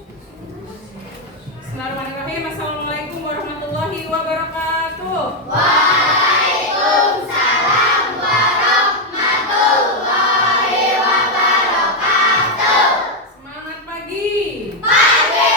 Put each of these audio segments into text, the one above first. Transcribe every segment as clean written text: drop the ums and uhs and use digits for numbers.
Bismillahirrahmanirrahim. Assalamualaikum warahmatullahi wabarakatuh. Waalaikumsalam warahmatullahi wabarakatuh. Semangat pagi. Pagi,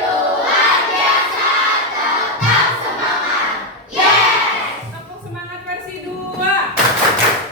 luar biasa, tetap semangat. Yes. Tepuk semangat versi 2.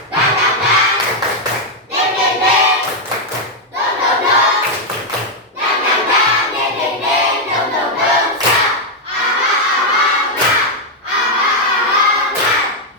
Dan, ding, ding, ding. Dong, dong, dong. Dan, ding, ding, ding. Dong, dong, dong. Sa. Aha, aha,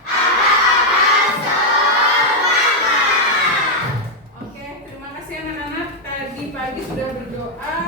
aha, semangat. Oke, terima kasih anak-anak. Tadi pagi sudah berdoa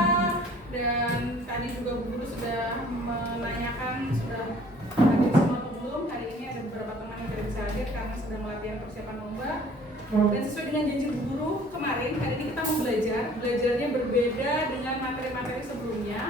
dan tadi juga Bu Guru sudah menanyakan sudah hadir semua atau belum. Hari ini ada beberapa teman yang tidak bisa hadir karena sedang latihan persiapan lomba. Dan sesuai dengan janji Bu Guru kemarin, hari ini kita mau belajar. Belajarnya berbeda dengan materi-materi sebelumnya.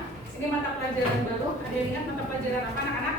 Ini mata pelajaran baru. Ada yang ingat mata pelajaran apa anak-anak?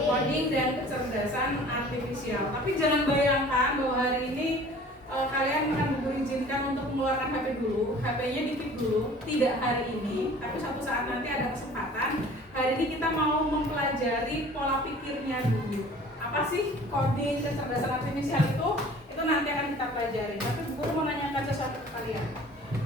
Coding dan kecerdasan artifisial. Tapi jangan bayangkan bahwa hari ini kalian akan Bu Guru izinkan untuk mengeluarkan HP dulu. HP-nya dikeep dulu. Tidak hari ini, tapi suatu saat nanti ada kesempatan. Hari ini kita mau mempelajari pola pikirnya dulu. Apa sih coding kecerdasan artifisial itu? Itu nanti akan kita pelajari. Tapi Bu Guru mau nanyakan sesuatu ke kalian.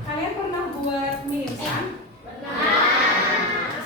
Kalian pernah buat mie instan?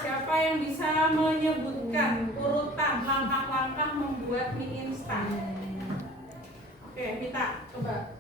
Siapa yang bisa menyebutkan urutan langkah-langkah membuat mie instan? Oke, Mita, coba.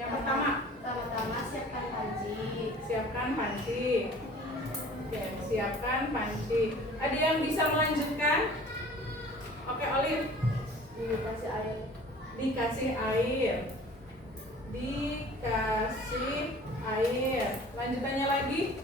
Yang pertama, siapkan panci. siapkan panci. Oke, siapkan panci. Ada yang bisa melanjutkan? Oke, Olive. Dikasih air. Dikasih air. Dikasih air. Lanjutannya lagi.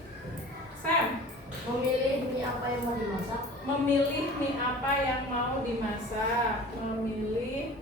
Sam. Memilih mie apa yang mau dimasak. Memilih mie apa yang mau dimasak. Memilih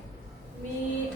mie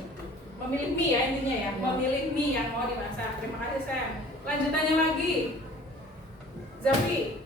ya intinya ya. Memilih mie yang mau dimasak. Terima kasih Sam. Lanjutannya lagi. Zafi.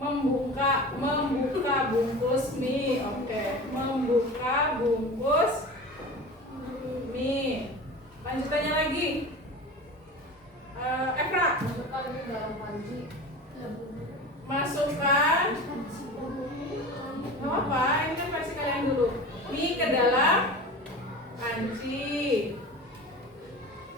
Membuka bungkus mie. Oke. Membuka bungkus mie. Lanjutannya lagi. Efra. Masukkan ke dalam panci. Masukkan. Gak apa, ini kan versi kalian dulu. Mie ke dalam panci.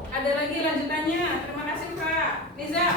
Ada lagi lanjutannya. Terima kasih Kak. Niza.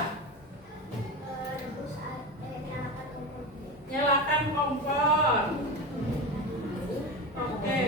Nyalakan kompor. Oke,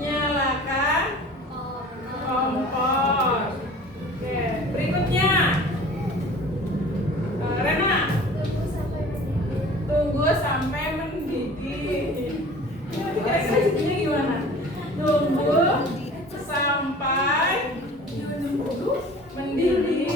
nyalakan kompor. Oke, berikutnya. Rena. Tunggu sampai mendidih. Kira-kira jadinya gimana? Tunggu sampai mendidih.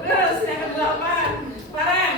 Terus yang ke-8. Farhan.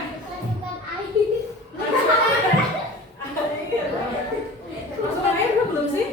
Masukkan air udah belum sih?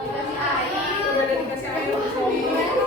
Dikasih air. Udah ada dikasih air di sini.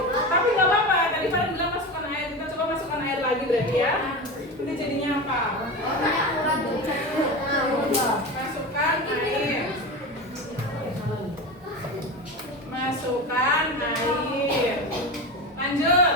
Tapi nggak apa-apa. Tadi Farhan bilang masukkan air. Kita coba masukkan air lagi berarti ya. Ini jadinya apa? Masukkan air. Masukkan air. Lanjut.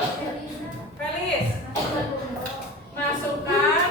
Felis. Masukkan.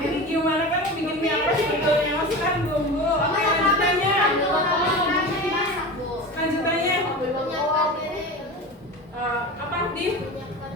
Ini gimana kan mau bikin mie apa sebetulnya? Masukkan bumbu. Oke, lanjutannya. Lanjutannya. Apa?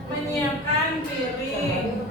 Menyiapkan piring.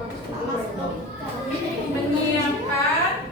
Menyiapkan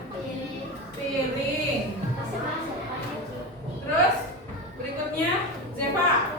piring. Terus berikutnya Zepa.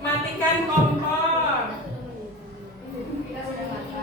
Matikan kompor.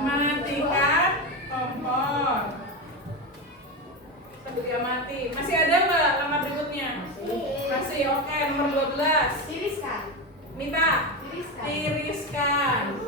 Matikan kompor. Sambil dia mati. Masih ada nggak langkah berikutnya? Masih. Oke, nomor 12. Tiriskan. Mita. Tiriskan.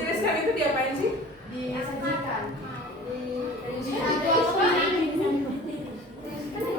Tiriskan itu diapain sih? Disajikan.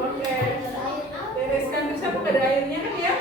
Oke. Tiriskan terus apa ada airnya kan ya?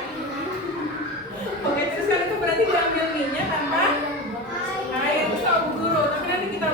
Oke, tiriskan itu berarti diambil minyak tanpa air. Terus tahu Bu Guru. Tapi nanti kita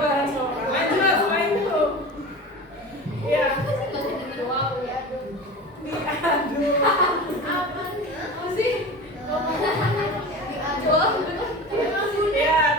Ya,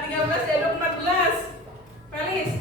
13 diaduk 14. Felis.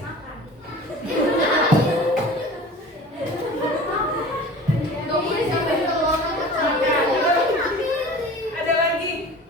Ada lagi.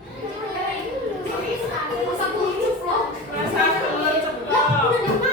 Masak telur ceplok. Nggak apa-apa.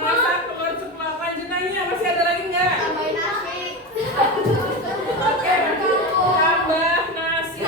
Masak telur ceplok. Lanjutannya masih ada lagi nggak? Oke. Tambah nasi.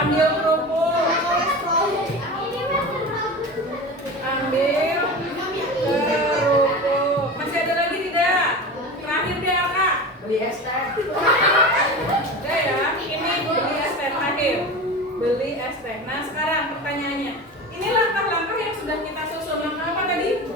Ambil kerupuk. Ambil kerupuk. Masih ada lagi tidak? Terakhir deh Arka. Beli es teh. Udah ya, ini beli es teh terakhir. Beli es teh. Nah sekarang pertanyaannya, ini langkah-langkah yang sudah kita susun. Langkah apa tadi?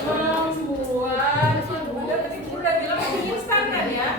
Membuat. Udah tadi udah bilang mie instan kan ya?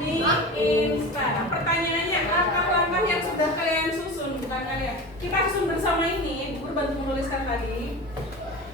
Mie instan. Nah, pertanyaannya, langkah-langkah yang sudah kalian susun, bukan kalian. Kita susun bersama ini. Ibu bantu menuliskan tadi.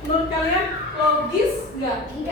Menurut kalian logis nggak? Oke.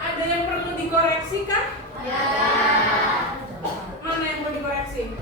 Ada yang perlu dikoreksi kah? Mana yang perlu dikoreksi?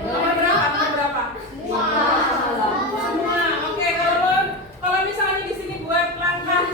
Nomor berapa? Nomor berapa? Semua. Oke, kalau misalnya di sini buat langkah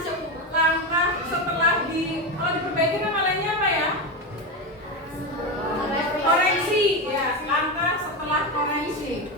setelah kalau diperbaiki namanya apa ya? Koreksi. Ya, langkah setelah koreksi.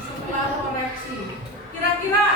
Setelah koreksi. Kira-kira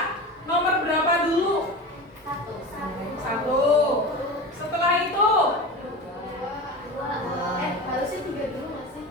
nomor berapa dulu? 1. Setelah itu Harusnya 3 dulu nggak sih?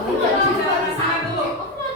bicara dulu.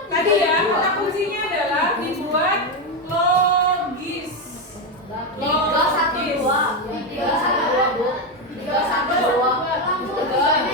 Tadi ya, kata kuncinya adalah dibuat logis.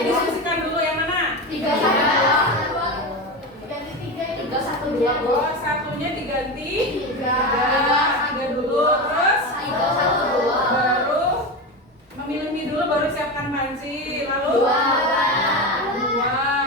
Diskusikan dulu yang mana? 2. Oh, satunya diganti 3 dulu, terus baru memilih mie dulu, baru siapkan panci, lalu 2.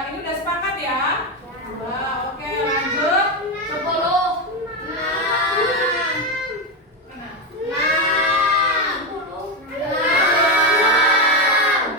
Ini udah sepakat ya? 2. Oke, lanjut.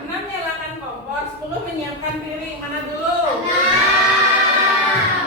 6 nyalakan kompor, 10 menyiapkan piring. Mana dulu?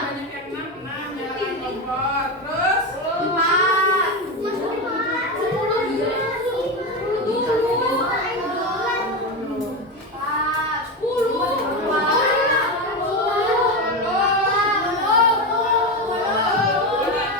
Banyak yang 6 nyalakan kompor. Terus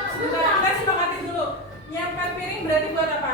ini sebentar, kita sepakatin dulu. Nyiapkan piring berarti buat apa?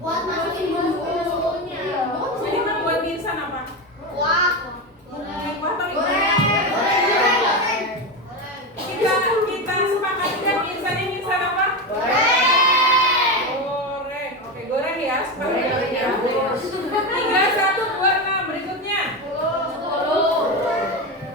Buat masukin bumbunya. Ini kan buat mie instan apa? Wah. Wah, atau kita sepakatkan mie instan apa? Goreng. Oke, goreng ya. Sepakatkan ya. 3, 1, 2, 6. Berikutnya.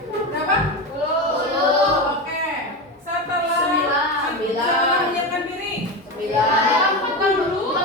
Berapa? 10. Oke. Setelah menyiapkan piring. Makan dulu.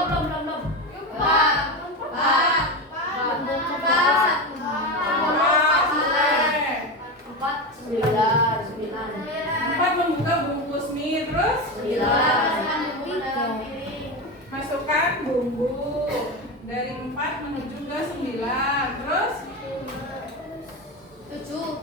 Empat membuka bungkus mie, terus masukkan bumbu dari 4 menuju ke 9, terus 7.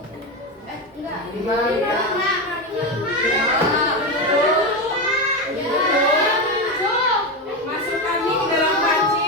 Masukkan mie ke dalam panci.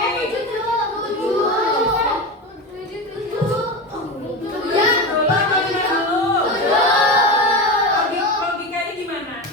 Logikanya gimana?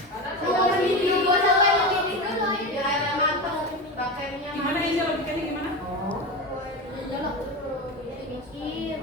Gimana aja logikanya gimana?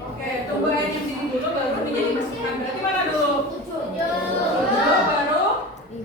Oke, tunggu airnya mendidih dulu baru minyak dimasukkan. Berarti mana dulu? 7 baru 5.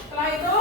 Setelah itu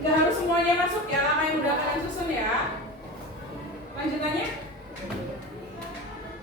nggak harus semuanya masuk ya, lama yang udah kalian susun ya. Lanjutannya,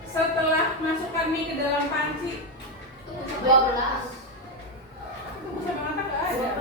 setelah masukkan mie ke dalam panci, 12. Tunggu sama mata nggak ada.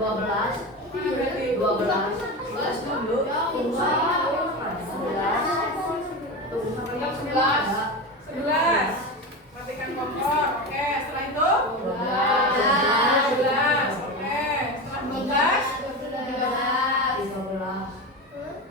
12. Mana berarti? 12. 11 dulu. Tunggu 11. Tunggu sampai 11. 11. Matikan kompor. Oke, setelah itu 12. 12. Oke, setelah 12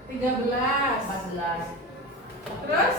13. 14. Terus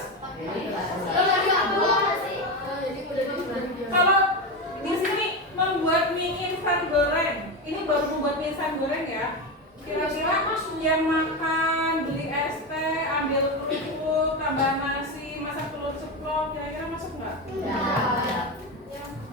kalau di sini membuat mie instan goreng, ini baru membuat mie instan goreng ya. Kira-kira yang makan beli es teh, ambil kerupuk, tambah nasi, masak telur ceplok, kira-kira masuk nggak?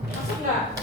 Masuk nggak?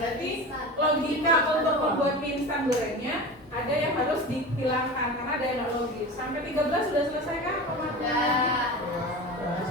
Berarti logika untuk membuat mie instan gorengnya ada yang harus dihilangkan karena ada yang nggak logis. Sampai 13 sudah selesai kan?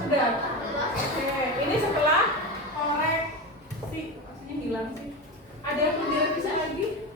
Sudah. Oke, ini setelah koreksi, maksudnya hilang sih. Ada yang perlu direvisi lagi?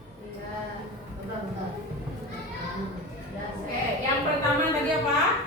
Oke, yang pertama tadi apa?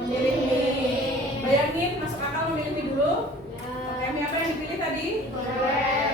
Memilih mie. Bayangin masuk akal memilih mie dulu. Oke, mie apa yang dipilih tadi?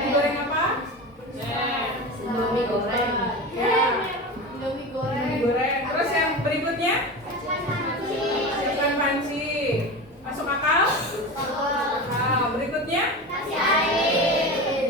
Digoreng apa? Indomie goreng. Ya, Indomie mie goreng. Terus yang berikutnya? Siapkan panci. Masuk akal? Nah, berikutnya?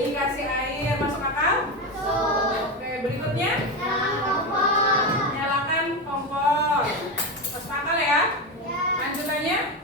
Dikasih air. Masuk akal? Oke, berikutnya? Nyalakan kompor. Masuk akal ya? Lanjutannya?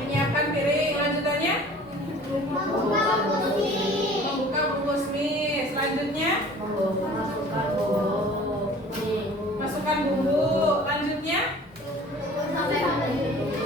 Menyiapkan piring. Lanjutannya? Membuka bungkus mie. Selanjutnya? Masukkan bumbu. Lanjutnya?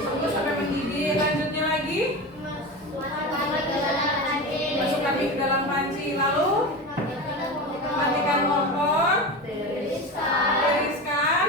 Tunggu sampai mendidih. Lanjutnya lagi? Masukkan mie ke dalam panci. Lalu? Matikan kompor. Tiriskan.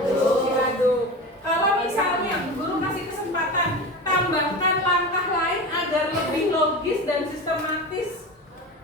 Diaduk. Kalau misalnya guru kasih kesempatan tambahkan langkah lain agar lebih logis dan sistematis,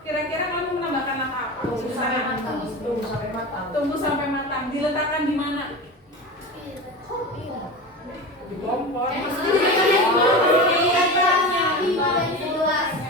kira-kira kamu menambahkan langkah apa? Tunggu sampai matang. Diletakkan di mana? Di kompor.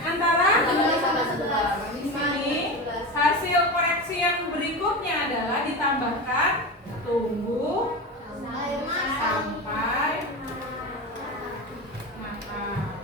Antara di sini hasil koreksi yang berikutnya adalah ditambahkan tunggu sampai matang.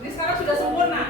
Ini sekarang sudah sempurna.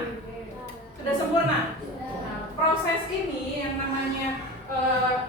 Sudah sempurna. Nah, proses ini yang namanya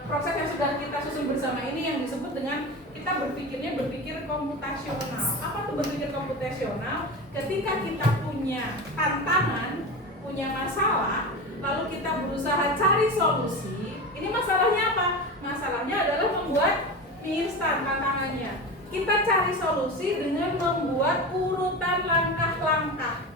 proses yang sudah kita susun bersama ini yang disebut dengan kita berpikir komputasional. Apa tuh berpikir komputasional? Ketika kita punya tantangan, punya masalah, lalu kita berusaha cari solusi. Ini masalahnya apa? Masalahnya adalah membuat mie instan tantangannya. Kita cari solusi dengan membuat urutan langkah-langkah.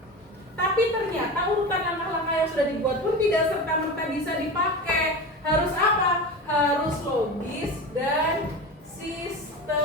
Tapi ternyata urutan langkah-langkah yang sudah dibuat pun tidak serta-merta bisa dipakai. Harus apa? Harus logis dan sistematis.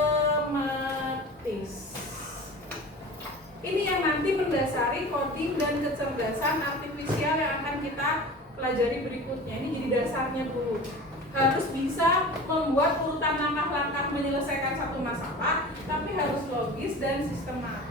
Ini yang nanti mendasari coding dan kecerdasan artifisial yang akan kita pelajari berikutnya. Ini jadi dasarnya dulu. Harus bisa membuat urutan langkah-langkah menyelesaikan satu masalah, tapi harus logis dan sistematis.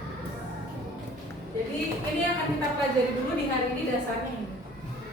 Jadi ini yang akan kita pelajari dulu di hari ini dasarnya ini.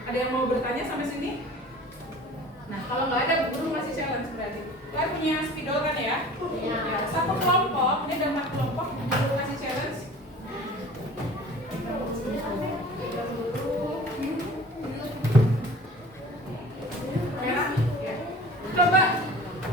Ada yang mau bertanya sampai sini? Nah, kalau nggak ada, guru masih challenge berarti. Kalian punya spidol kan ya? Ya, satu kelompok, ini ada 4 kelompok, guru kasih challenge. Ya. Coba,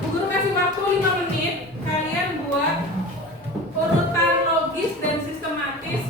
Bu Guru kasih waktu 5 menit, kalian buat urutan logis dan sistematis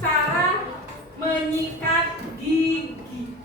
cara menyikat gigi.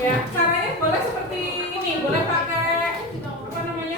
Ya, caranya boleh seperti ini, boleh pakai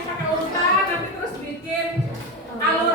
pakai urutan, nanti terus bikin alur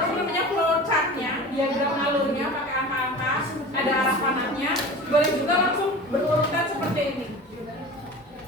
flowchartnya, diagram alurnya pakai angka-angka, ada arah panahnya. Boleh juga langsung berurutan seperti ini.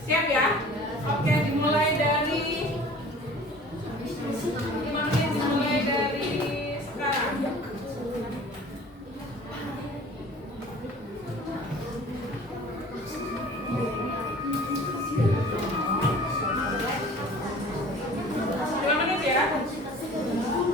Siap ya? Oke, dimulai dari sekarang.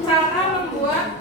Cara membuat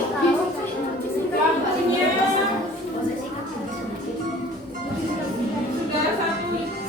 Waktunya sudah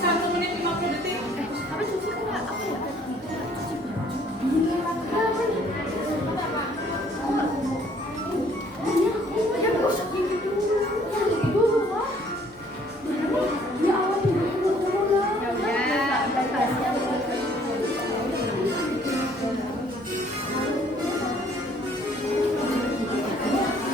1 menit 50 detik.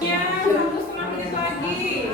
Ya, 1,5 menit lagi.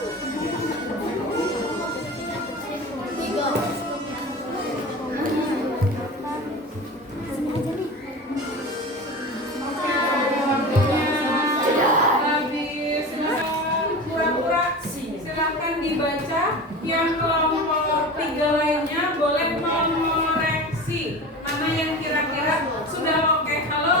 Yang kelompok 3 lainnya boleh mengoreksi mana yang kira-kira sudah oke. Halo,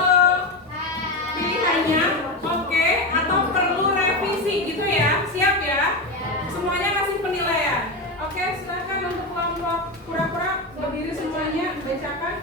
pilihannya oke atau perlu revisi gitu ya. Siap ya? Semuanya kasih penilaian. Oke, silakan untuk kelompok pura-pura berdiri semuanya, bacakan.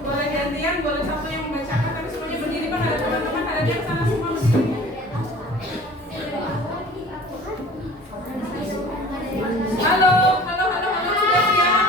Boleh gantian, boleh satu yang membacakan, tapi semuanya berdiri. Kan ada teman-teman ada yang sana semua berdiri. Halo, sudah siap?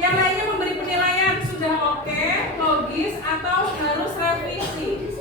Yang lainnya memberi penilaian sudah oke, logis, atau harus revisi.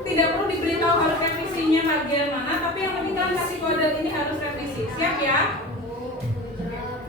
Tidak perlu diberitahu harus revisinya bagian mana, tapi yang penting kalian kasih kode ini harus revisi. Siap ya?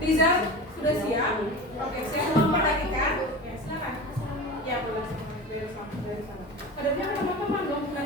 Rizal, sudah siap? Oke, siap memperhatikan? Ya, silakan. Ya, boleh. Dari sana. Kodenya teman-teman dong, bukan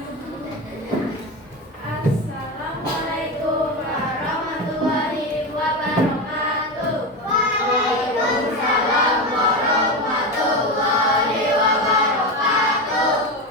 Assalamualaikum warahmatullahi wabarakatuh. Waalaikumsalam warahmatullahi wabarakatuh.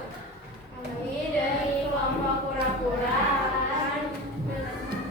Kami dari kelompok pura-puraan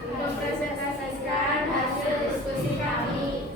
mempresentasikan hasil diskusi kami.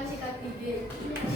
Siapkan sikat gigi.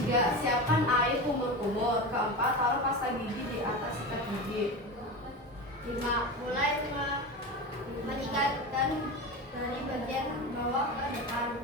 3. Siapkan air kumur-kumur. 4. Taruh pasta gigi di atas sikat gigi. 5. Mulai meningkatkan dari bagian bawah ke depan.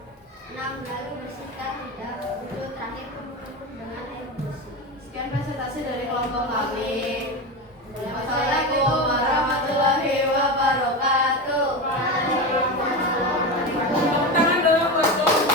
6. Lalu bersihkan lidah. 7. Terakhir kumur-kumur dengan air bersih. Sekian presentasi dari kelompok kami. Wassalamualaikum warahmatullahi wabarakatuh. Tepuk tangan dong buat kelompok.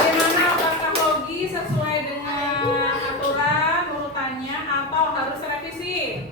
Bagaimana, apakah logis sesuai dengan aturan urutannya atau harus revisi?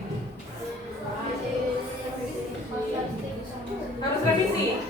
Harus revisi.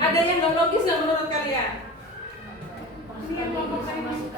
Ada yang nggak logis nggak menurut kalian? Ini yang kelompok saya masuk.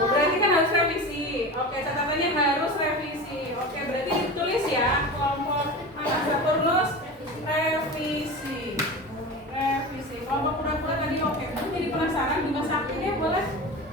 Berarti kan harus revisi. Oke, catatannya harus revisi. Oke, berarti ditulis ya kelompok anak Saturnus revisi. Revisi. Kelompok pura-pura tadi oke. Aku jadi penasaran Bima Sakti ya, boleh?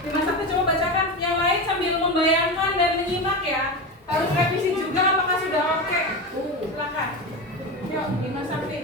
Bima Sakti coba bacakan. Yang lain sambil membayangkan dan menyimak ya. Harus revisi juga apakah sudah oke? Silakan. Yuk, Bima Sakti.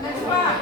Next, Pak.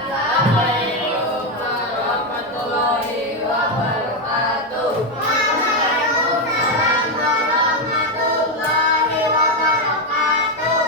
Assalamualaikum warahmatullahi wabarakatuh. Waalaikumsalam warahmatullahi wabarakatuh.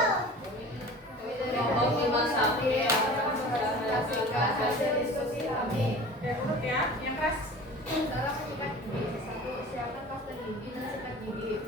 Kelompok Bima Sakti akan mempresentasikan hasil diskusi kami. Oke, urut ya. Yang keras. Cara sikat gigi. 1. Siapkan pasta gigi dan sikat gigi.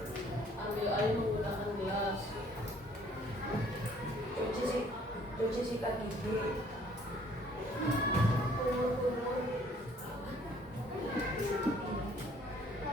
Ambil air menggunakan gelas. Cuci sikat gigi.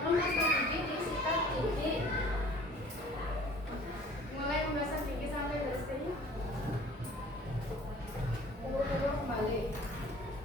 Lalu pasta gigi disikat gigi. Mulai membasuh gigi sampai bersih. Ulur-ulur kembali.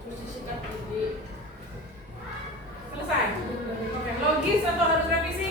Cuci sikat gigi. Selesai. Oke, logis atau harus revisi?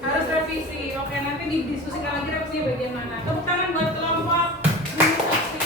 Harus revisi. Oke, nanti didiskusikan lagi revisinya bagian mana. Tepuk tangan buat kelompok Bima Sakti.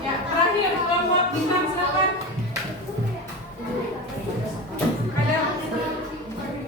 Ya, terakhir kelompok Bintang, silakan. Ada?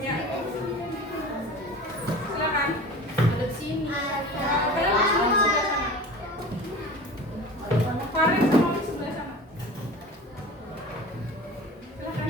Ya. Silakan. Ada di sini. Kalian semua di sebelah sana. Farid sama di sebelah sana. Silakan.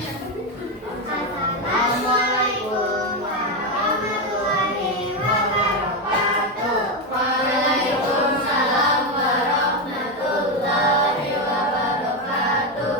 Assalamualaikum warahmatullahi wabarakatuh. Waalaikumsalam warahmatullahi wabarakatuh.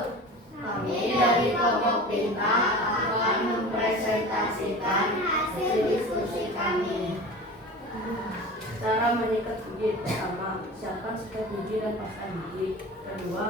Kami dari kelompok Bintang akan mempresentasikan hasil diskusi kami. Cara menyikat gigi. Pertama, siapkan sikat gigi dan pasta gigi. Kedua,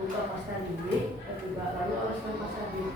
buka pasta gigi. Ketiga, lalu oleskan pasta gigi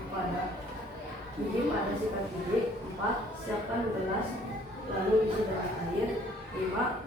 pada sikat gigi. 4. Siapkan gelas, lalu isi dengan air. 5.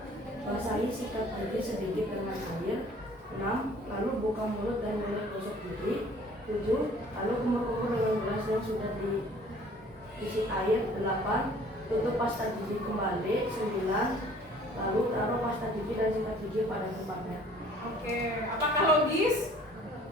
Basahi sikat gigi sedikit dengan air. 6. Lalu buka mulut dan mulai gosok gigi. 7. Lalu kumur-kumur dengan gelas yang sudah diisi air. 8. Tutup pasta gigi kembali. 9. Lalu taruh pasta gigi dan sikat gigi pada tempatnya. Oke, apakah logis?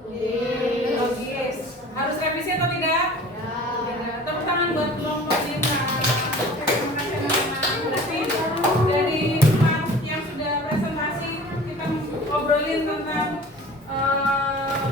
Logis. Logis. Harus revisi atau tidak? Tidak. Tepuk tangan buat kelompok Bintang. Oke, terima kasih anak-anak. Berarti dari part yang sudah presentasi kita ngobrolin tentang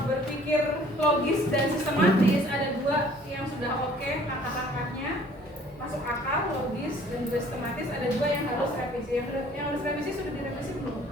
berpikir logis dan sistematis. Ada 2 yang sudah oke, langkah-langkahnya masuk akal, logis dan juga sistematis. Ada 2 yang harus revisi. Yang harus revisi sudah direvisi belum?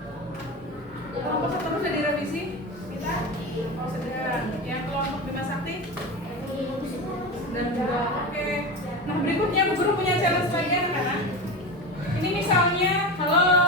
Kelompok satu sudah direvisi? Kita? Oh, sudah. Yang kelompok Bima Sakti? Dan juga oke. Nah, berikutnya Bu Guru punya challenge lagi anak-anak. Ini misalnya, halo.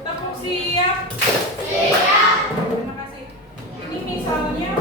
Tepuk siap. Siap. Terima kasih. Ini misalnya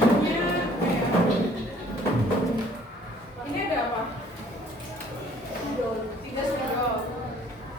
punya ini ada apa? 3 spidol.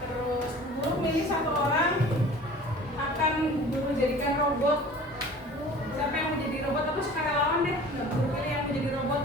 Terus guru milih 1 orang akan guru jadikan robot. Siapa yang mau jadi robot? Aku sukarelawan deh. Nggak guru pilih yang mau jadi robot.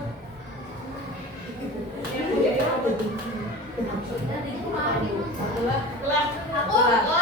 Yang mau jadi robot. Lah.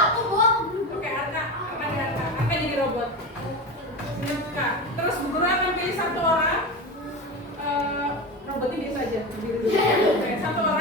Aku buang. Oke, Arka jadi robot. Kak. Terus Bu Guru akan pilih 1 orang. Robotnya biasa aja. Oke, 1 orang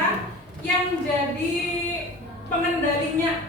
pengendalinya,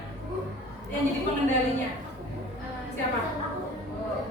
yang jadi pengendalinya siapa?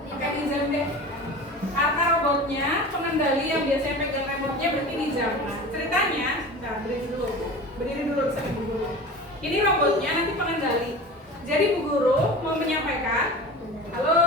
Pakai Nizam deh. Arka robotnya, pengendali yang biasanya pegang remote-nya berarti Nizam. Nah, ceritanya, bentar, berdiri dulu bisa Bu Guru. Ini robotnya, nanti pengendali. Jadi Bu Guru mau menyampaikan, halo.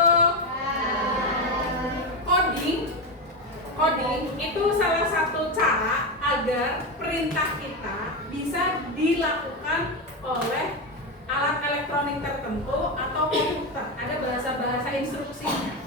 Coding itu salah satu cara agar perintah kita bisa dilakukan oleh alat elektronik tertentu atau komputer. Ada bahasa-bahasa instruksinya.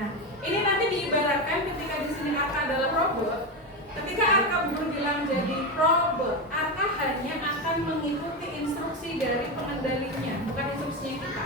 Nah, ini nanti diibaratkan ketika di sini Arka adalah robot. Ketika Arka Guru bilang jadi robot, Arka hanya akan mengikuti instruksi dari pengendalinya, bukan instruksinya kita.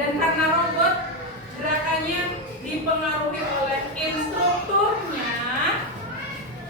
Dan karena robot gerakannya dipengaruhi oleh instrukturnya,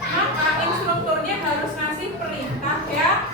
maka instrukturnya harus ngasih perintah yang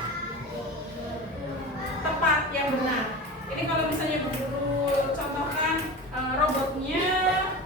tepat, yang benar. Ini kalau misalnya Bu Guru contohkan robotnya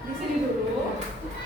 di sini dulu,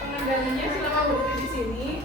pengendalinya silakan berdiri di sini,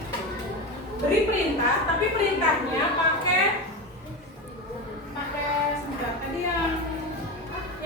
beri perintah, tapi perintahnya pakai sebentar. Tadi yang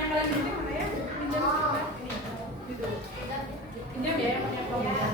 kalian ini mana ya? Pinjam sebentar. Pinjam ya yang punya komputer.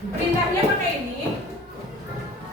Perintahnya pakai ini.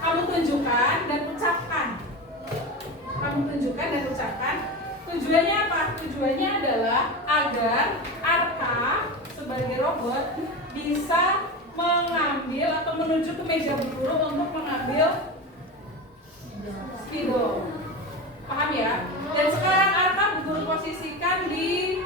Kamu tunjukkan dan ucapkan. Tujuannya apa? Tujuannya adalah agar Arka sebagai robot bisa mengambil atau menuju ke meja Bu Guru untuk mengambil spidol. Paham ya? Dan sekarang Arka Bu Guru posisikan di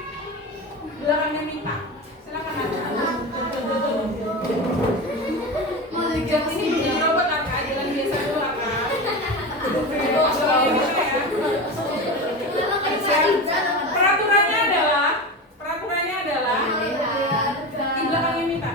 belakangnya Mita. Silakan Arka. Jam ini jadi robot Arka, jalan biasa dulu Arka. Belakangnya Mita ya. Peraturannya adalah di belakangnya Mita.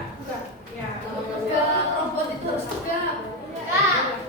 Ya. Robot itu harus tegak.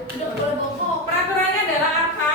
Udah boleh bongkok. Peraturannya adalah Arka,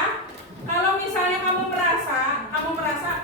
kalau misalnya kamu merasa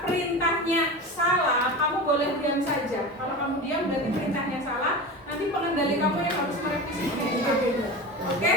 perintahnya salah, kamu boleh diam saja. Kalau kamu diam berarti perintahnya salah, nanti pengendali kamu yang harus merevisi perintah. Oke?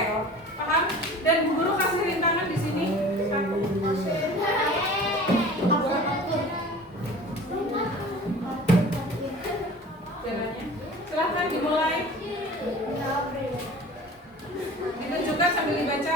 Paham? Dan Bu Guru kasih rintangan di sini. Jalannya. Silahkan dimulai. Ditunjukkan sambil dibaca.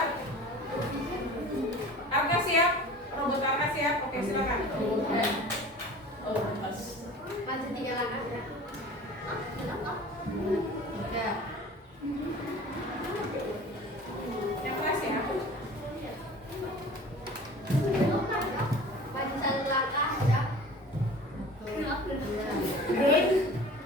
Arka siap? Robot Arka siap? Oke, silakan. Maju 3 langkah. Ya. Yang keras ya? Maju 1 langkah ya.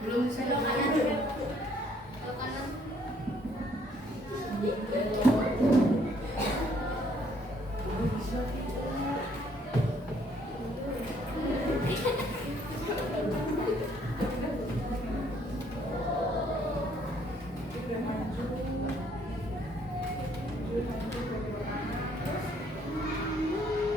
Belum bisa. Belok kanan. Belok kanan.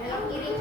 Belok kiri.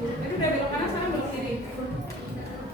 Jadi udah belok kanan, sana belok kiri.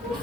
Terus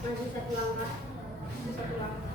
Maju 1 langkah. satu langkah.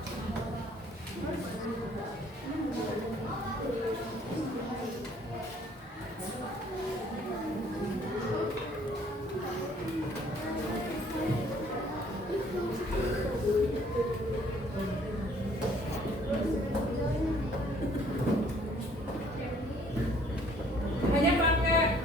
Hanya pakai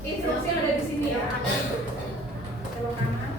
instruksi yang ada di sini ya. Belok kanan.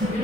Lagi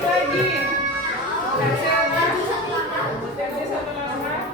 lagi. Versi apa? Versi satu langkah.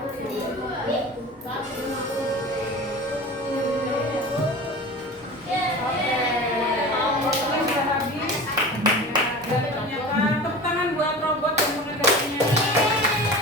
Tepuk tangan buat robot dan pengendalinya.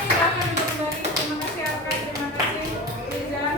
Silakan kembali. Terima kasih Arka, terima kasih Rizan.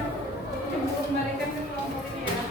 Ibu kembalikan ke kelompok ini ya.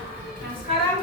Nah sekarang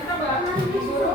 kita bahas guru.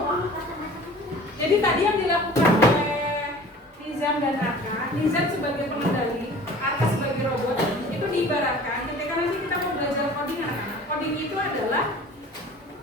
Jadi tadi yang dilakukan oleh Rizan dan Arka, Rizan sebagai pengendali, Arka sebagai robot, itu diibaratkan ketika nanti kita mau belajar coding anak-anak. Coding itu adalah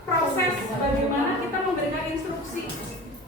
proses bagaimana kita memberikan instruksi.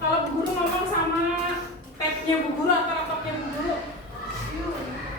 Kalau bu guru ngomong sama tabnya bu guru atau laptopnya bu guru,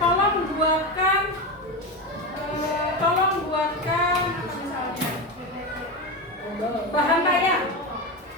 tolong buatkan apa misalnya bahan tayang,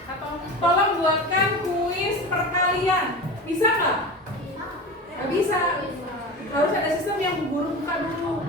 atau tolong buatkan kuis perkalian, bisa nggak? Nggak bisa. Harus ada sistem yang bu guru buka dulu.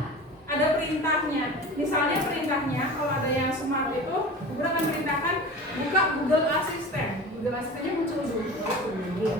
Ada perintahnya. Misalnya perintahnya kalau ada yang smart itu, bu guru akan perintahkan buka Google Assistant. Google Assistant-nya muncul dulu.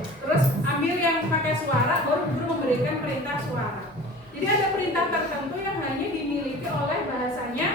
Terus ambil yang pakai suara, baru bu guru memberikan perintah suara. Jadi ada perintah tertentu yang hanya dimiliki oleh bahasanya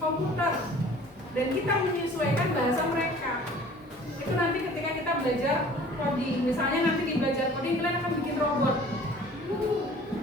komputer. Dan kita menyesuaikan bahasa mereka. Itu nanti ketika kita belajar coding. Misalnya nanti di belajar coding kalian akan bikin robot.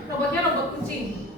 Robotnya robot kucing.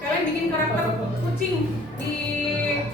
Kalian bikin karakter kucing di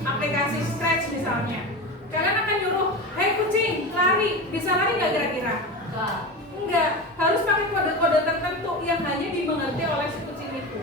aplikasi Scratch misalnya. Kalian akan nyuruh, "Hei kucing, lari." Bisa lari nggak kira-kira? Enggak. Harus pakai kode-kode tertentu yang hanya dimengerti oleh si kucing itu.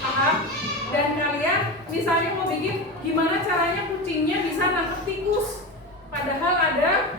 Paham? Dan kalian misalnya mau bikin gimana caranya kucingnya bisa nangkep tikus. Padahal ada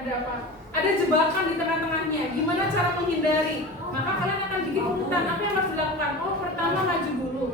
apa? Ada jebakan di tengah-tengahnya. Gimana cara menghindari? Maka kalian akan bikin urutan apa yang harus dilakukan. Oh, pertama maju dulu,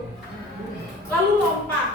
lalu lompat,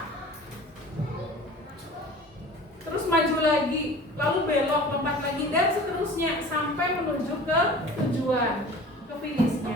terus maju lagi, lalu belok, lompat lagi, dan seterusnya sampai menuju ke tujuan, ke finishnya.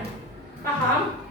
Paham?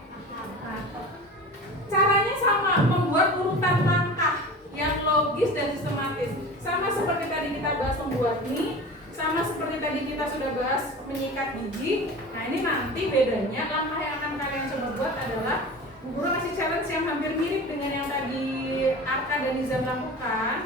Nah, caranya sama, membuat urutan langkah yang logis dan sistematis. Sama seperti tadi kita bahas membuat mie, sama seperti tadi kita sudah bahas menyikat gigi. Nah ini nanti bedanya langkah yang akan kalian coba buat adalah bu guru kasih challenge yang hampir mirip dengan yang tadi Arka dan Nizam lakukan.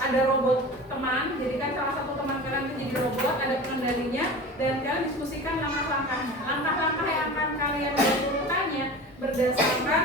Ada robot teman, jadi kan salah satu teman kalian itu jadi robot, ada pengendalinya, dan kalian diskusikan langkah-langkahnya. Langkah-langkah yang akan kalian buat urutannya berdasarkan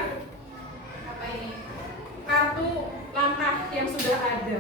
apa ini? Kartu langkah yang sudah ada.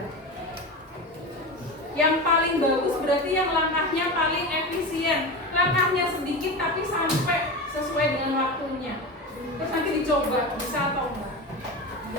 Yang paling bagus berarti yang langkahnya paling efisien. Langkahnya sedikit tapi sampai sesuai dengan waktunya. Terus nanti dicoba bisa atau enggak.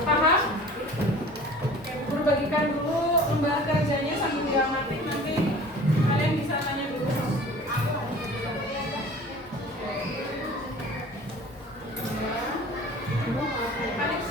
Paham? Oke, guru bagikan dulu lembar kerjanya sambil diamatin, nanti kalian bisa tanya dulu. Alex.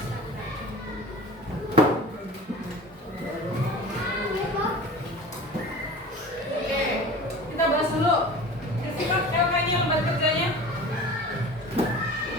Kita bahas dulu. Simak LK-nya, lembar kerjanya.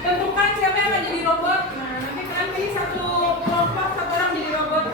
Tentukan siapa yang akan jadi robot. Nah, nanti kalian pilih satu kelompok, satu orang jadi robot.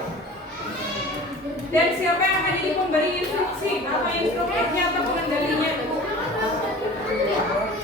Dan siapa yang akan jadi pemberi instruksi atau instrukturnya atau pengendalinya.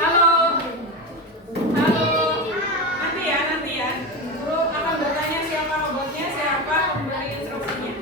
Halo. Halo. Nanti ya. Guru akan bertanya siapa robotnya, siapa pemberi instruksinya.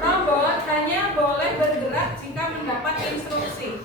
Robot hanya boleh bergerak jika mendapat instruksi.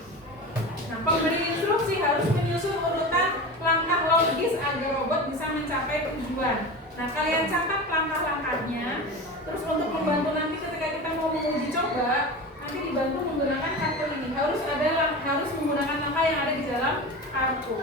Nah, pemberi instruksi harus menyusun urutan langkah logis agar robot bisa mencapai tujuan. Nah, kalian catat langkah-langkahnya. Terus untuk membantu nanti ketika kita mau menguji coba, nanti dibantu menggunakan kartu ini. Harus menggunakan langkah yang ada di dalam kartu.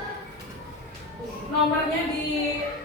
Nomornya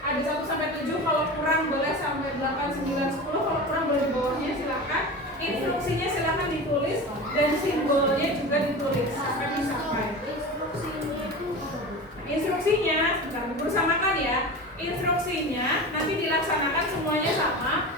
ada 1 sampai 7, kalau kurang boleh sampai 8, 9, 10, kalau kurang boleh di bawahnya silakan. Instruksinya silakan ditulis dan simbolnya juga ditulis sampai mencapai. Instruksinya, sebentar guru samakan ya. Instruksinya nanti dilaksanakan semuanya sama.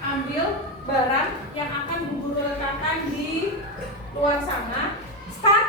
Ambil barang yang akan bu guru letakkan di luar sana.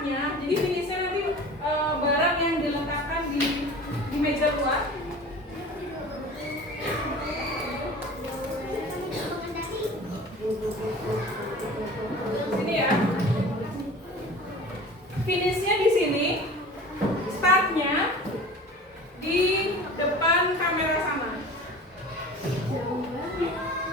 startnya, jadi finishnya nanti barang yang diletakkan di meja luar. Sini ya. Finishnya di sini, startnya di depan kamera sana.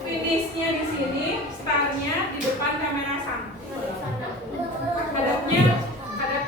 Finishnya di sini, startnya di depan kamera sana. Hadapnya hadap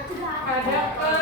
ke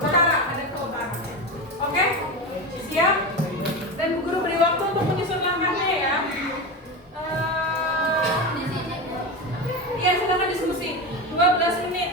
utara, hadap ke utara. Oke? Siap? Dan Bu Guru beri waktu untuk menyusun langkahnya ya. Iya, silakan diskusi. 12 menit.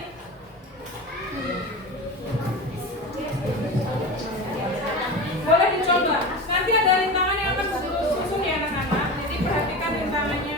Boleh dicoba. Nanti ada rintangan yang akan Bu Guru susun ya anak-anak. Jadi perhatikan rintangannya.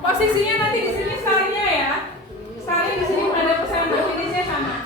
Posisinya nanti di sini startnya ya. Startnya di sini ada pesana, finishnya sama.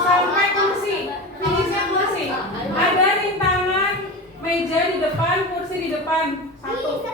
Sampai kursi, finishnya kursi. Ada rintangan meja di depan, kursi di depan. Satu.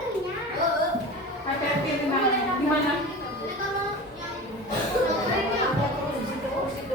Hati-hati rintangannya. Di mana?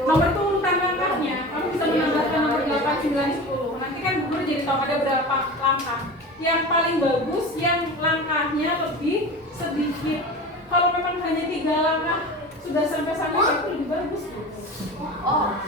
Nomor itu urutan langkahnya. Kamu bisa menambahkan nomor 8, 9, 10. Nanti kan Bu Guru jadi tahu ada berapa langkah. Yang paling bagus yang langkahnya lebih sedikit. Kalau memang hanya 3 langkah sudah sampai sana itu lebih bagus.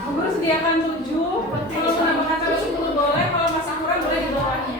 Bu Guru sediakan 7. Kalau menambahkan sampai 10 boleh. Kalau masih kurang boleh di bawahnya.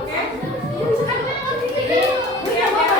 Oke? Siap ya?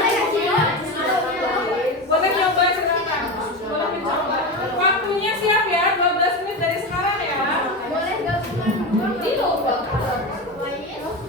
Boleh coba silakan. Boleh mencoba. Waktunya siap ya? 12 menit dari sekarang ya. Boleh gabungan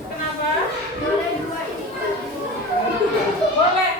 Kenapa? boleh 2 ini. Boleh.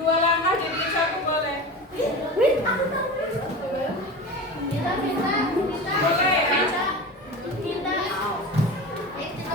2 langkah jadi 1 boleh. Boleh ya?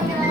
Kita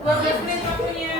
12 menit waktunya.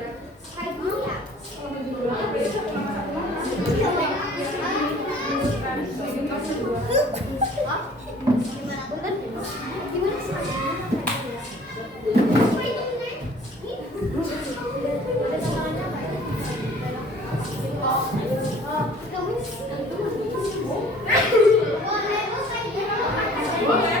Boleh.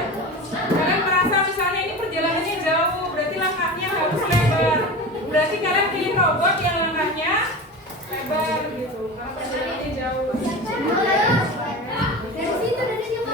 Kalian merasa misalnya ini perjalanannya jauh, berarti langkahnya harus lebar. Berarti kalian pilih robot yang langkahnya lebar gitu. Kalau perjalanannya jauh. dari situ dari situ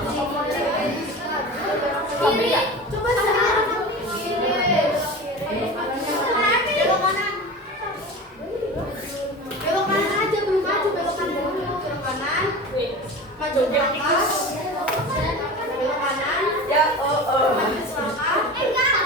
Kiri. Coba sekarang. Kiri. Belok kanan. Belok kanan aja, belum maju. Belok kanan dulu. Belok kanan. Maju langkah. Belok kanan. Ya, Maju selangkah. Enggak.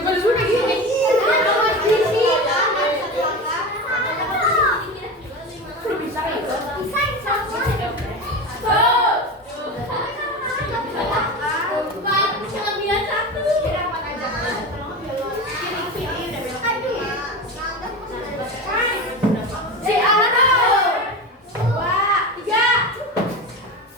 Coba dulu kayak gini.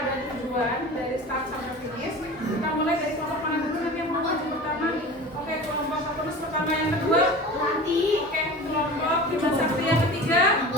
pada tujuan dari start sampai finish. Kita mulai dari kelompok mana dulu nanti yang mau maju pertama? Oke, kelompok Saturnus pertama, yang kedua nanti. Oke, kelompok Bima Sakti yang ketiga.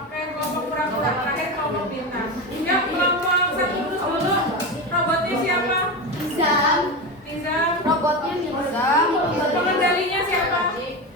Oke, kelompok Kura-Kura, terakhir kelompok Bintang. Ya, kelompok Saturnus dulu. Robotnya siapa? Nizam. Nizam. Robotnya Nizam. Pengendalinya siapa?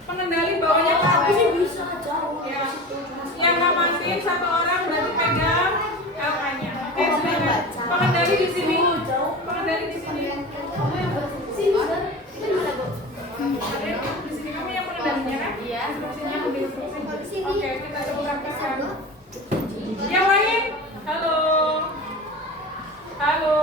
Pengendali bawahnya apa? Bisa jauh. Ya. Yang ngamatin satu orang berarti pegang LK-nya. Oke, silakan. Pengendali di sini. Pengendali di sini. Kamu yang buat sini. Itu bisa, Bu. Ada di sini kamu yang pengendalinya kan? Iya. Instruksinya ambil instruksi. Oke, kita coba praktekkan. Yang lain? Halo. Halo.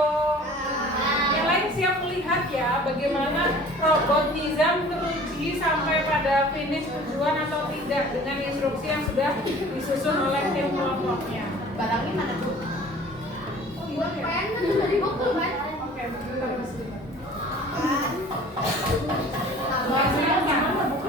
Yang lain siap melihat ya bagaimana robot Nizam teruji sampai pada finish tujuan atau tidak dengan instruksi yang sudah disusun oleh tim kelompoknya. Barangnya mana, Bu? Oh, iya ya. Pen itu dari buku, kan? Oke, bentar Mas.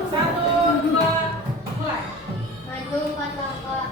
Satu, dua, mulai. Maju ke belakang.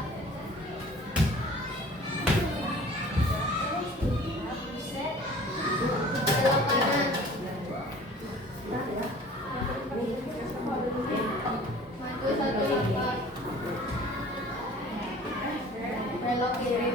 Belok kanan. Maju satu langkah. Belok kiri.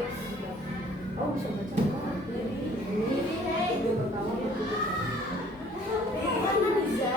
Kanan bisa.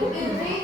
Kiri.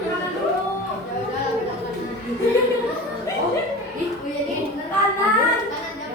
Kanan dulu. Ya udah, belok kanan. Ih, jadi kanan. Kanan, jangan kanan.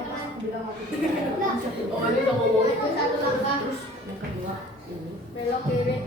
Oh, ini udah ngomong. Maju satu langkah. Yang kedua ini. Belok kiri.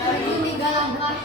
Maju 3 langkah.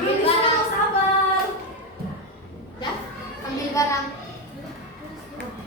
Ambil garang. Sabar. Ya, ambil garang.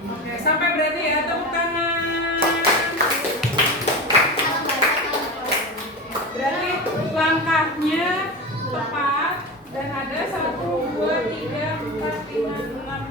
Oke, sampai berarti ya, tepuk tangan. Salam banyak, salam. Berarti langkahnya tepat dan ada 1, 2, 3, 4, 5, 6,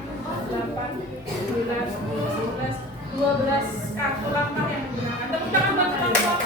8, 9, 10, 11, 12 kartu langkah yang digunakan. Tepuk tangan buat kelompok.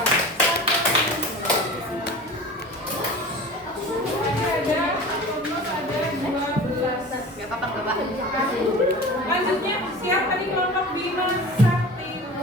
Ada Saturnus ada 12. Gak apa-apa, Bapak. Lanjutnya siap tadi kelompok Bima Sakti. Bima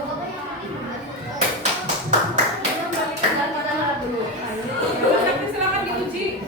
Sakti silakan diuji.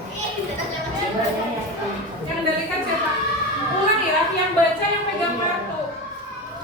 Yang kendalikan siapa? Ulang ya, yang baca yang pegang kartu.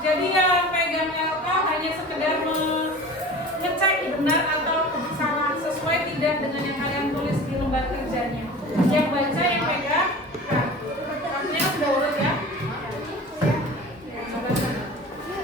Jadi yang pegang LK hanya sekedar mengecek benar atau salah sesuai tidak dengan yang kalian tulis di lembar kerjanya. Yang baca yang pegang kartu. Kartunya sudah urut ya.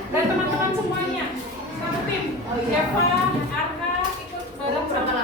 Dan teman-teman semuanya satu tim. Eva, Arka ikut bareng sama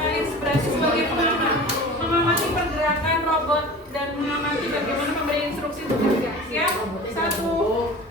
Aris berarti sebagai pengamat, mengamati pergerakan robot dan mengamati bagaimana memberi instruksi bekerja. Siap? 1,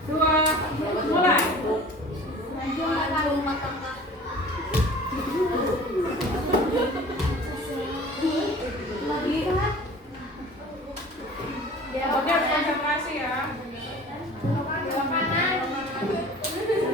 2, mulai. Maju 4 langkah. Oke, konsentrasi ya. Belok kanan.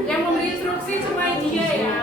Yang memberi instruksi cuma dia ya.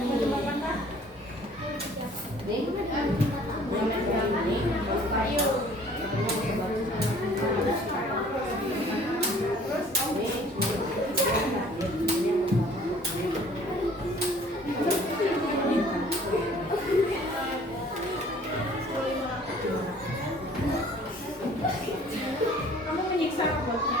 Kamu menyiksa robotnya.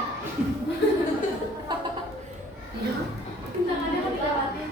Tangannya mau dilewatin.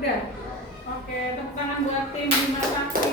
Udah. Oke, tepuk tangan buat tim Bima Sakti.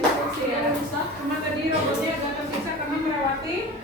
Instruksi ya. Cuma tadi robotnya agak tersiksa karena melewati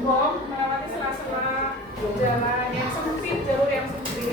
bom, melewati sela-sela jalan yang sempit, jalur yang sempit.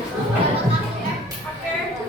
Oke.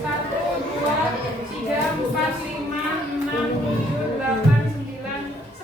1, 2, 3, 4, 5, 6, 7, 8, 9, 10.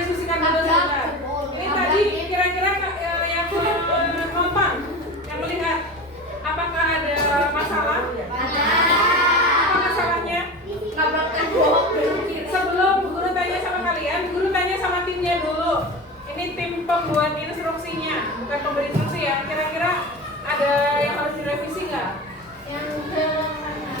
direvisi nggak? Yang belok kanan.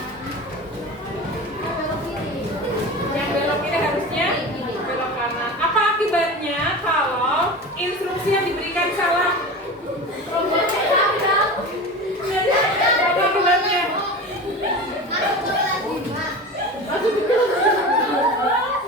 Belok kiri. Yang belok kiri harusnya belok kanan. Apa akibatnya kalau instruksi yang diberikan salah? Robotnya nabrak. Apa akibatnya?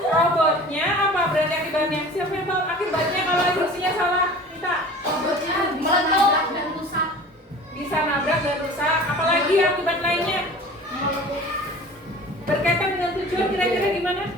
Robotnya apa berarti akibatnya? Siapa yang tahu akibatnya kalau instruksinya salah? Kita Robotnya bisa nabrak dan rusak. bisa nabrak dan rusak. Apalagi akibat lainnya? Berkaitan dengan tujuan kira-kira gimana?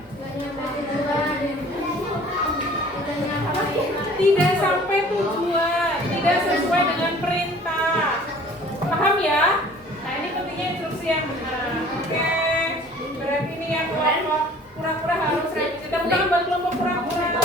Tidak sampai tujuan, tidak sesuai dengan perintah. Paham ya? Nah ini pentingnya instruksi yang benar. Oke, berarti ini yang kelompok pura-pura harus revisi. Kita bukan buat kelompok pura-pura.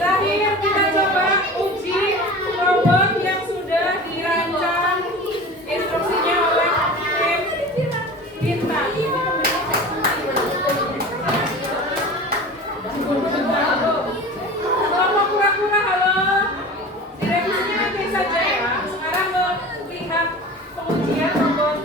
Terakhir kita coba uji robot yang sudah dirancang instruksinya oleh tim kita. Kelompok pura-pura halo. Direvisinya nanti saja ya. Sekarang melihat pengujian robot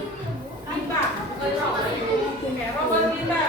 kita. Oke, robot kita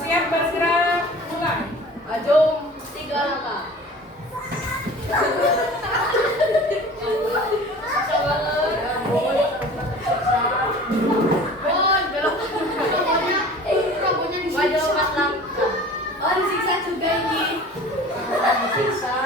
siap bergerak mulai. Maju 3 langkah. Maju 4 langkah. Oh, disiksa juga ini. Siksa.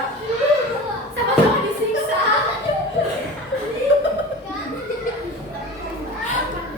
Sama-sama disiksa.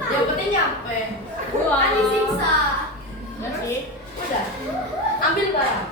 Yang penting nyampe. Kan disiksa. Ya sih. Udah. Ambil barang.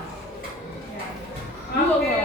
Oke.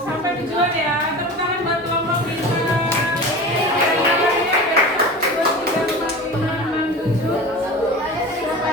Sampai tujuan ya. Tepuk tangan buat kelompok kita.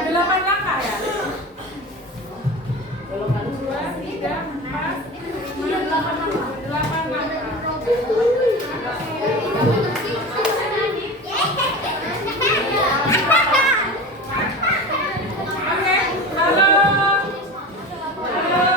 Delapan langkah ya. 2, 3, 4, 5, 8 langkah. Oke, halo. Halo.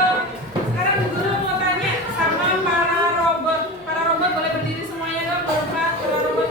Sekarang guru mau tanya sama para robot. Para robot boleh berdiri semuanya dong, berempat. Para robot.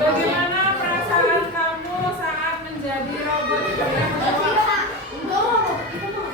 Bagaimana perasaan kamu saat menjadi robot?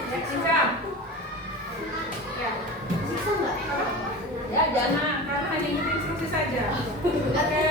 Siksa. Ya. Ya, jangan. Nah, karena hanya ikuti instruksi saja. Oke.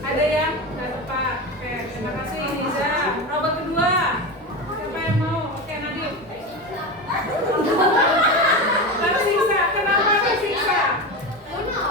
Ada yang nggak tepat. Oke, terima kasih Liza. Robot kedua. Siapa yang mau? Oke, Nadiem. Tersiksa. Kenapa tersiksa?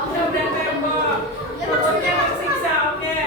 Udah tembok. Robotnya tersiksa. Oke.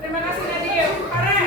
Terima kasih Nadiem. Pare.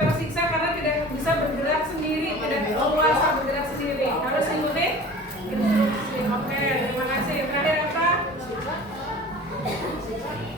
Tersiksa karena tidak bisa bergerak sendiri, tidak kuasa bergerak sendiri. Harus ikuti instruksi. Oke, terima kasih. Terakhir apa?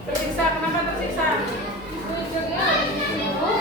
Tersiksa. Kenapa tersiksa? Oh,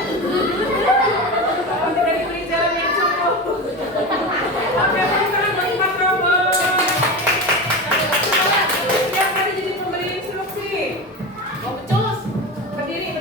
tidak diberi jalan yang cukup. Oke, sekarang berempat robot. Yang tadi jadi pemberi instruksi. Mau becus. Berdiri.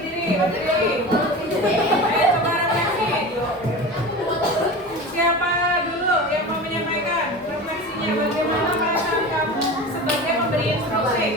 Coba refleksi. Siapa dulu yang mau menyampaikan refleksinya? Bagaimana perasaan kamu sebagai pemberi instruksi?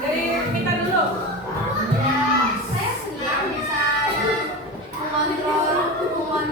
Dari kita dulu. Saya senang bisa mengontrol robot.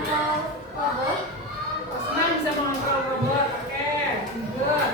Senang bisa mengontrol robot. Oke, good.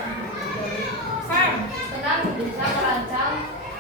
Sam, Senang bisa merancang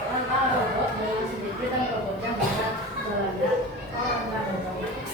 langkah robot dengan sedikit dan robotnya bisa jalannya.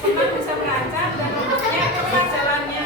senang bisa merancang dan robotnya cepat jalannya.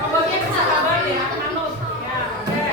Robotnya bisa kabar ya, manut. Ya, oke.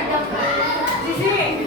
Zizi,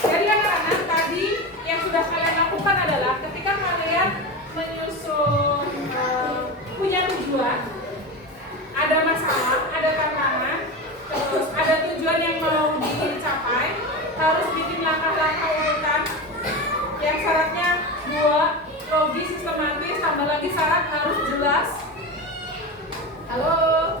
Halo?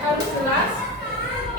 Harus jelas?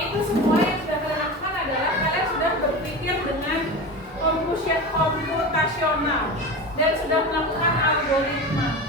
Itu semua yang sudah kalian lakukan adalah kalian sudah berpikir dengan komputasional dan sudah melakukan algoritma.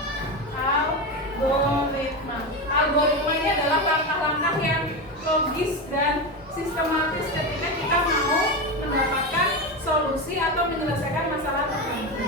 Algoritma ini adalah langkah-langkah yang logis dan sistematis ketika kita mau mendapatkan solusi atau menyelesaikan masalah tertentu.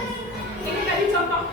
Ini tadi contoh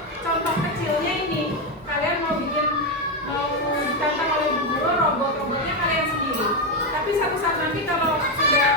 kecilnya ini. Kalian mau ditantang oleh guru, robotnya kalian sendiri. Tapi satu saat nanti kalau sudah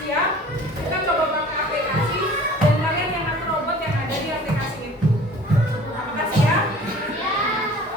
siap, kita coba pakai aplikasi dan kalian yang atur robot yang ada di aplikasi itu. Apakah siap?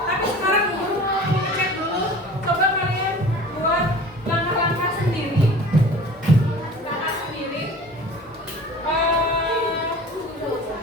Tapi sekarang guru mau cek dulu. Coba kalian buat langkah-langkah sendiri.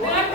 Dengan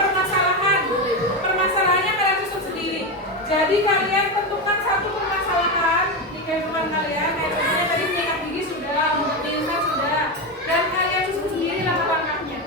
permasalahannya kalian susun sendiri. Jadi kalian tentukan satu permasalahan di kehidupan kalian. Kayak contohnya tadi menyikat gigi sudah, mengerti instan sudah, dan kalian susun sendiri langkah-langkahnya.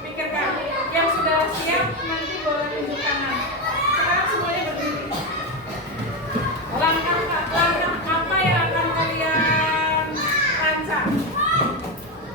Pikirkan. Yang sudah siap nanti boleh tunjuk tangan. Sekarang semuanya berdiri. Langkah apa yang akan kalian rancang?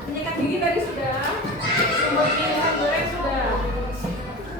Menyikat gigi tadi sudah, mengerti instan goreng sudah.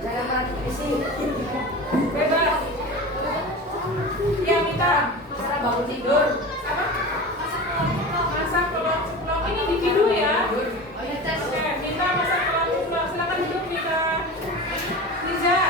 Jangan mati isi. Bebas. Yang kita Cara bangun tidur. apa? Masak telur ceplok. Ini individu ya. Oke, minta masak telur ceplok. Silakan duduk Mita. Liza.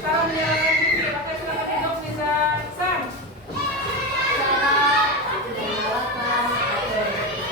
Cara menyalakan TV. Oke, silakan duduk Liza. Sam.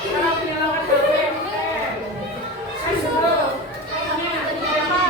Cara menyalakan HP. Oke. Sam duduk. Ini Eva.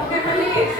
Oke, Kalis.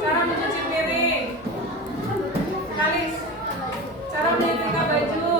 Cara mencuci piring. Kalis. Cara menyetrika baju.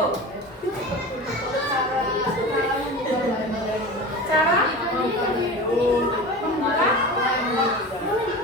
Cara membuka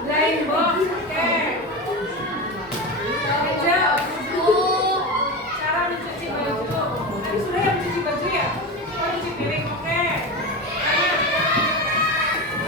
drying box. Oke. Angel. Cara mencuci baju. Tadi sudah yang mencuci baju ya? Oh, cuci piring. Oke. Kanan.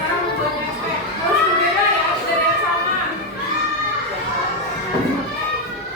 Cara membuat es. Harus berbeda ya, tidak ada yang sama.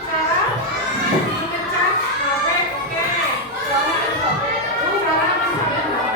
Cara mengecas HP. Oke. Cara mensabun HP.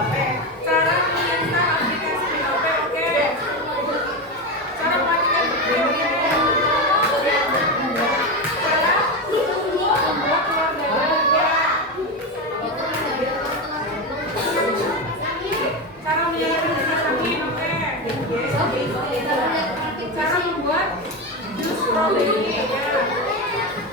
Oke. Cara menginstal aplikasi di HP. Oke. Cara mematikan TV. Cara membuat telur dadar. Cara menyalakan kipas angin. Oke. Cara membuat jus strawberry. Ya.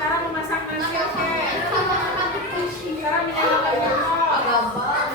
Cara memasak nasi. Oke. Cara menyalakan kompor.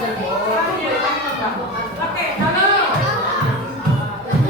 Cara menyalakan kompor. Oke, halo.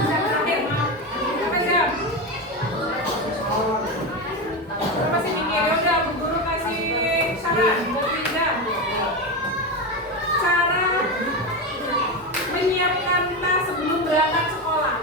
Jam terakhir, maaf. Berapa jam? Masih mikir, yaudah Bu Guru kasih saran buat Liza. Cara menyiapkan tas sebelum berangkat sekolah.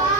Ya,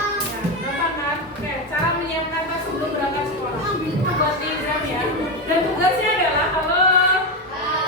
gampang kan? Oke, cara menyiapkan tas sebelum berangkat sekolah. Itu buat Liza ya. Dan tugasnya adalah, halo.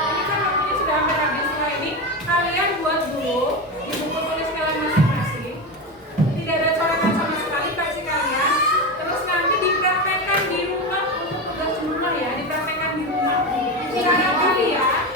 Ini kan waktunya sudah hampir habis. Setelah ini kalian buat dulu di buku tulis kalian masing-masing. Tidak ada coretan sama sekali versi kalian. Terus nanti dipraktekkan di rumah untuk tugas rumah ya. Dipraktekkan di rumah. Cara kalian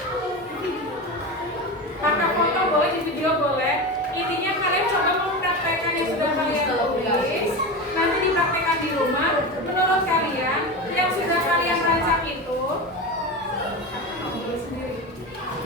pakai foto boleh, di video boleh. Intinya kalian coba mempraktekkan yang sudah kalian tulis. Nanti dipraktekkan di rumah. Menurut kalian yang sudah kalian rancang itu,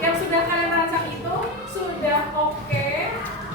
yang sudah kalian rancang itu sudah oke,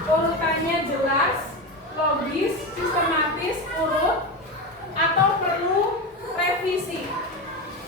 urutannya jelas, logis, sistematis, urut, atau perlu revisi.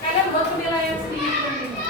Kalian buat penilaian sendiri tentunya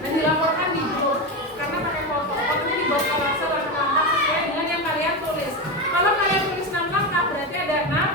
dan dilaporkan di grup karena pakai foto. Fotonya dibuat kolase langkah-langkah sesuai dengan yang kalian tulis. Kalau kalian tulis 6 langkah berarti ada 6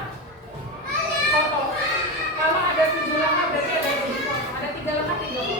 foto. Kalau ada 7 langkah berarti ada 7 foto. Ada 3 langkah 3 foto.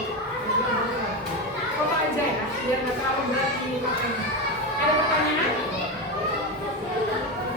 Foto aja ya, biar nggak terlalu berat di pakainya. Ada pertanyaan?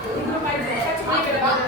Di grup aja. Saya cuma beda-beda.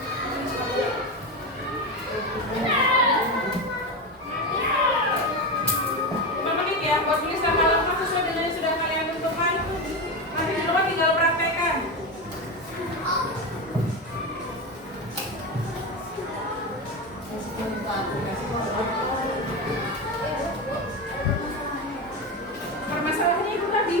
Permasalahannya itu tadi.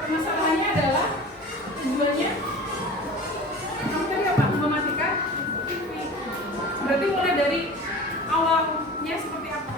Permasalahannya adalah tujuannya. Kamu tadi apa? Mematikan TV. Berarti mulai dari awalnya seperti apa?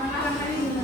Langkah-langkahnya gimana?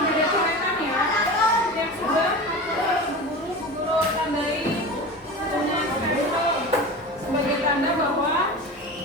Jadi coretan ya, yang sudah guru tandai punya stempel sebagai tanda bahwa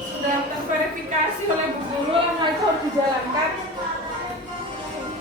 sudah terverifikasi oleh Bu Guru, langkah itu harus dijalankan.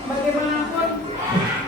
Bagaimanapun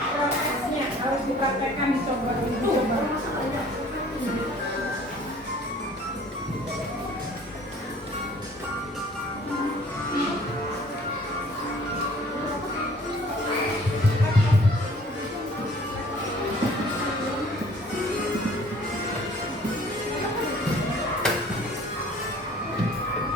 prosesnya harus dipraktekkan, dicoba.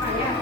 Kayak.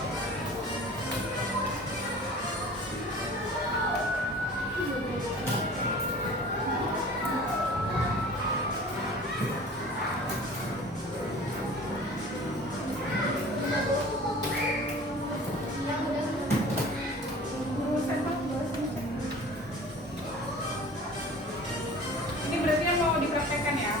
Ini berarti yang mau dipraktekkan ya?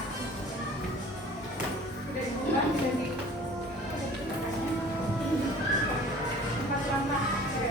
Sudah dibuka, sudah di empat langkah. Oke.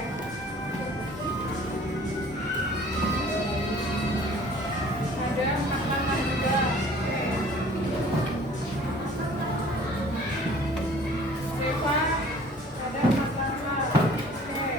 Ada 4 langkah juga. Oke. Reva, ada 4 langkah. Oke.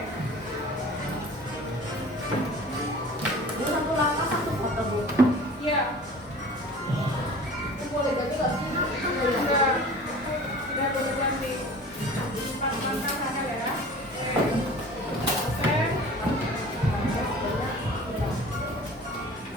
Satu langkah satu foto, Bu. Iya. Boleh ganti nggak sih? Sudah boleh ganti. 4 langkah ada ya. Oke.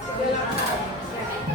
Tiga langkah. Ya.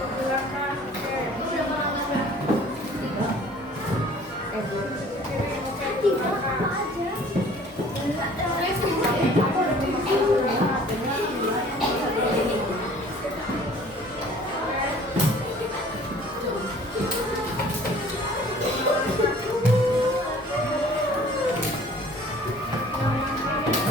1 langkah. Oke.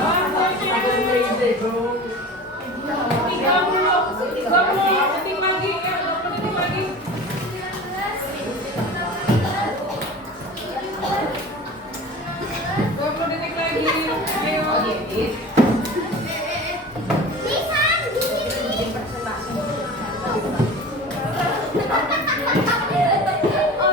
Kiri, oke. 2 langkah.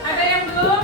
Ada yang belum?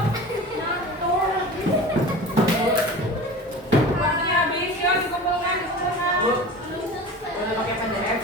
Waktunya habis, yuk dikumpulkan. Boleh pakai PDF?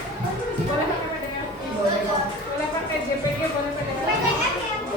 Boleh pakai PDF. Boleh pakai JPG, boleh PDF.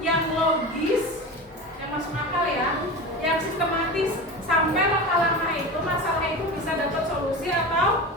yang logis, yang masuk akal ya, yang sistematis, sampai langkah-langkah itu, masalah itu bisa dapat solusi atau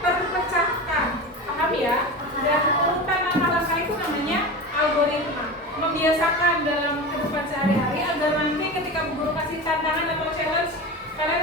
terpecahkan. Paham ya? Dan urutan langkah-langkah itu namanya algoritma. Membiasakan dalam kehidupan sehari-hari agar nanti ketika guru kasih tantangan atau challenge, kalian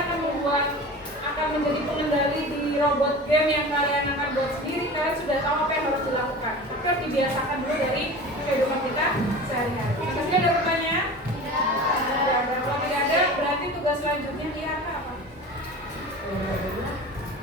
akan menjadi pengendali di robot game yang kalian akan buat sendiri. Kalian sudah tahu apa yang harus dilakukan. Tapi harus dibiasakan dulu dari kehidupan kita sehari-hari. Masih ada pertanyaan? Tidak ada. Kalau tidak ada, berarti tugas selanjutnya dia apa?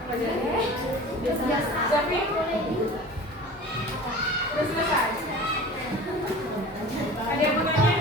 Apa jadi? Zafi? Sudah selesai? Ada yang mau tanya?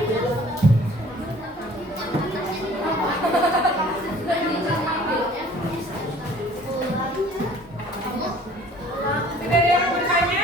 Tidak ada yang bertanya?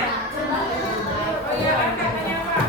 Oh iya, kan katanya apa?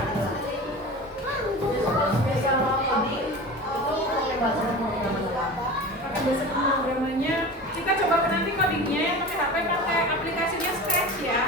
Pakai bahasa pemrogramannya. Kita coba nanti codingnya yang pakai HP, pakai aplikasinya Scratch ya.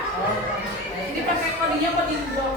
Jadi pakai codingnya coding block.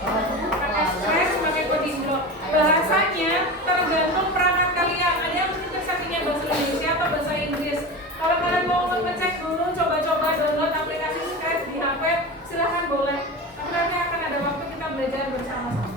Pakai Scratch, pakai coding block. Bahasanya tergantung perangkat kalian. Ada yang mungkin settingnya bahasa Indonesia atau bahasa Inggris. Kalau kalian mau ngecek dulu, coba-coba download aplikasi Scratch di HP, silahkan boleh. Tapi nanti akan ada waktu kita belajar bersama-sama.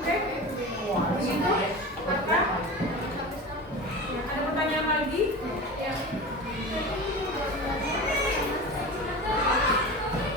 Oke? Begitu? Apa? Ada pertanyaan lagi? Ya.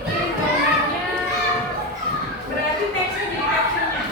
Ini formatnya berarti teksnya di captionnya.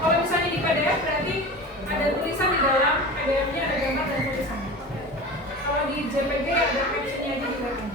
Kalau misalnya di PDF berarti ada tulisan di dalam PDF-nya, ada gambar dan tulisan. Kalau di JPG ada captionnya aja di belakang.